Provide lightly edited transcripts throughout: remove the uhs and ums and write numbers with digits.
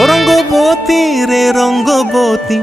ও রঙ্গবতী রে রঙ্গবতী,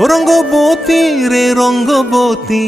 ও রঙ্গবতী রে রঙ্গবতী,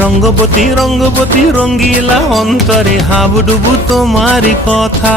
রঙ্গবতী রঙ্গবতী রঙ্গিলা অন্তরে হাবুডুবু তোমারি কথা।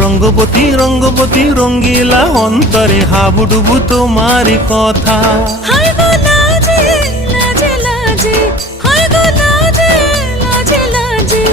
রঙ্গবতী রঙ্গবতী রঙ্গিলা অন্তরে হাবুডুবু তোমারি কথা। হায় গো লাজে লাজে লাজে, হায় গো লাজে লাজে লাজে,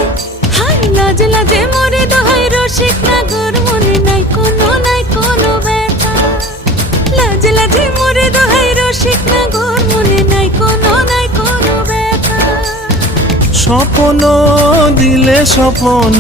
হায় লাজে লাজে মোরে দোহাই রসিক নাগর মনে নাই কোনো ব্যথা। লাজে লাজে মোরে দোহাই রসিক নাগর মনে নাই কোনো ব্যথা। স্বপ্ন দিলে স্বপ্ন,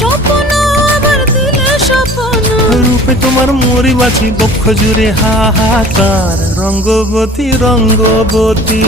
স্বপ্ন আবার দিলে স্বপ্ন, রূপে তোমার মরি বাছি বক্ষ জুড়ে হাহাকার। রঙ্গবতী রঙ্গবতী,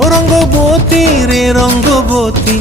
ও রঙ্গবতী রে রঙ্গবতী,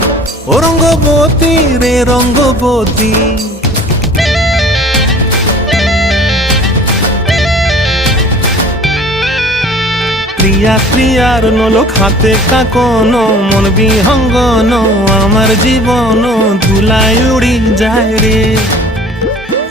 ও রঙ্গবতী রে রঙ্গবতী। প্রিয়া প্রিয়ার নলো খাতে কাকন, মন বিহঙ্গন আমার জীবন ধুলায় উড়ি যায় রে।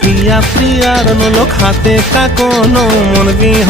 প্রিয়া প্রিয়ার নলো খাতে কাকন, মন বিহঙ্গন